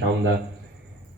সামদা,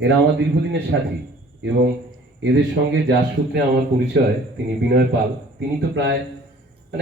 এরা আমার দীর্ঘদিনের সাথী এবং এদের সঙ্গে যার সূত্রে আমার পরিচয় তিনি বিনয় পাল। তিনি তো প্রায়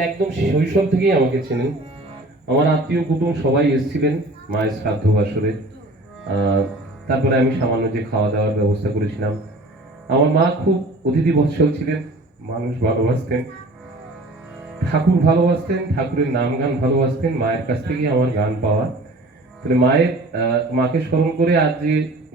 একদম শৈশব থেকেই আমাকে চেনেন। আমার আত্মীয় কুটুম সবাই এসেছিলেন মায়ের শ্রাদ্ধ বাসরে। তারপরে আমি সামান্য যে খাওয়া দাওয়ার ব্যবস্থা করেছিলাম। আমার মা খুব অতিথি বৎসল ছিলেন, মানুষ ভালোবাসতেন, ঠাকুর ভালোবাসতেন, ঠাকুরের নাম গান ভালোবাসতেন। মায়ের কাছ থেকেই আমার গান পাওয়া। তাহলে মাকে স্মরণ করে আজ যে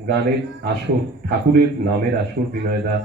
গানের আসর, ঠাকুরের নামের আসর বিনয়দা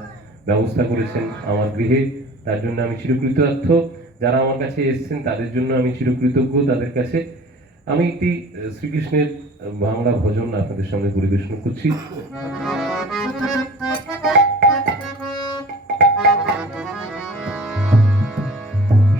ব্যবস্থা করেছেন আমার গৃহে, তার জন্য আমি চিরকৃতজ্ঞ। যারা আমার কাছে এসেছেন তাদের জন্য আমি চিরকৃতজ্ঞ তাদের কাছে। আমি একটি শ্রীকৃষ্ণের বাংলা ভজন আপনাদের সামনে পরিবেশন করছি।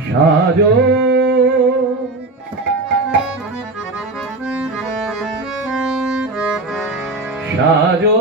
সাজো সাজো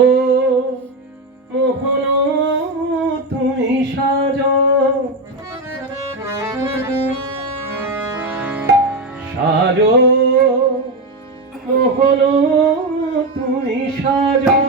মোহন তুমি সাজো, সাজো মোহন তুমি সাজো,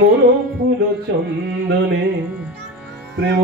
মন ফুল চন্দনে প্রেম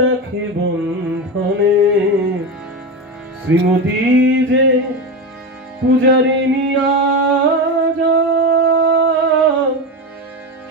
রাখে বন্ধনে। শ্রীমতী যে পূজারিনী আজ,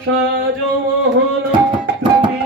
সাজো মোহন তুমি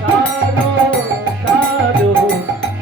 সাজো, সাজো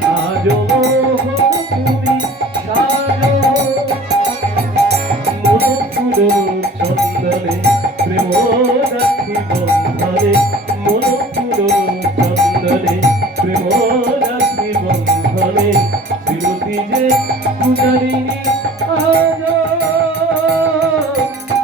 সাজো মোহন তুমি সাজো, মন ফুল চন্দনে প্রেম রাখি বন্ধনে, মন ফুল চন্দনে প্রেম রাখি বন্ধনে। শ্রীমতী যে পূজারিনী আজ,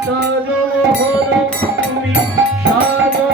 সাজো মোহন তুমি সাজো,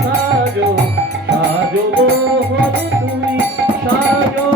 সাজো সাজো মোহন তুমি সাজো।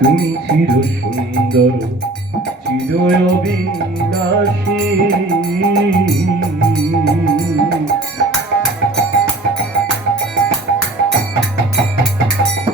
তুমি চির সুন্দর চির অবিনাশী,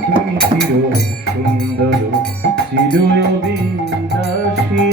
তুমি চির সুন্দর চির অবিনাশী,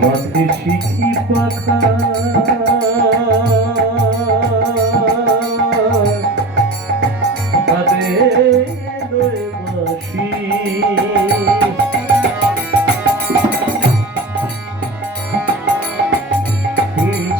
মাথে শিখি পাখা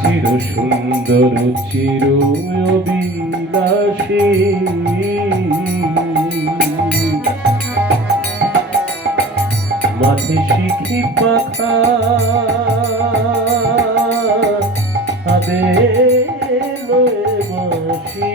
চির সুন্দর চির অবিলাসী, মাথে শিখি পাখা হাতে লয়ে বাঁশি।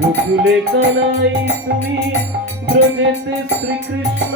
গোকুলে কানাই তুমি ব্রজেতে শ্রীকৃষ্ণ,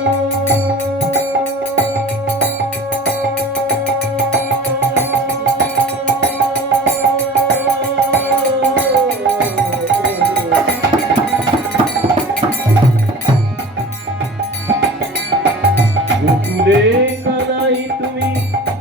গোকুলে কানাই তুমি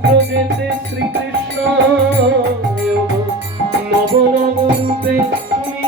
ব্রজেতে শ্রীকৃষ্ণ, নব নব রূপে তুমি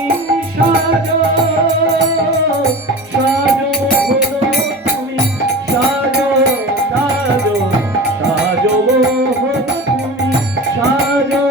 সাজো, সাজো মোহন তুমি সাজো, সাজো সাজো মোহন তুমি সাজো।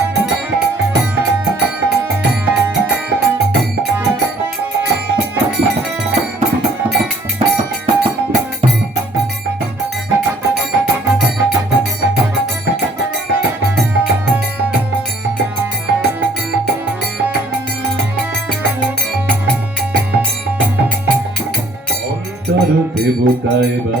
অন্তর দেবতায় বা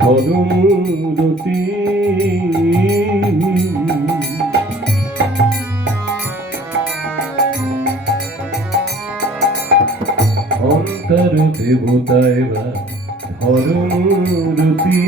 ধর্মূরতি, অন্তর অন্তর দেবতায় বা ধরণী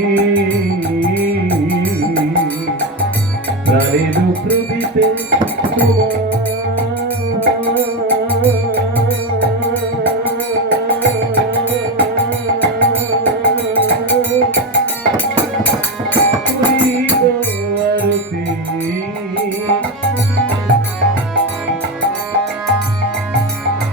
প্রাণের প্রদীপে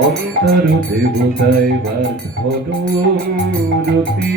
অন্তর দেবতায় বা ধরণী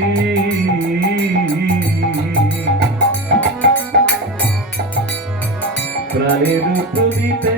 প্রাণের প্রদীপে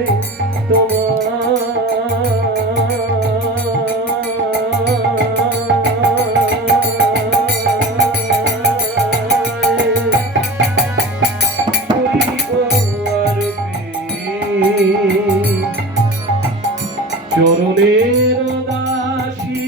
চরণের দাসী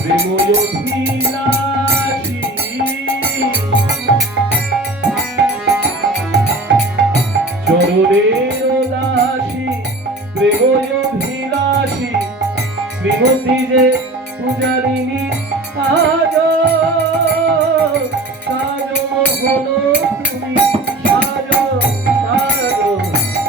প্রেময়ভিলাষী চরণের দাসী প্রেময়ভিলাষী শ্রীমতী যে পূজারিণী আজ সাজ মোহন তুমি সাজ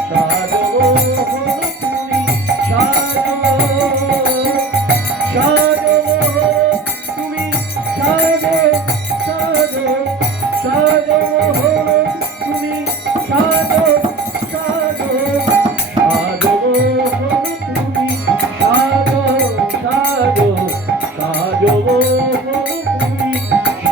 সাজ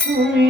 তুমি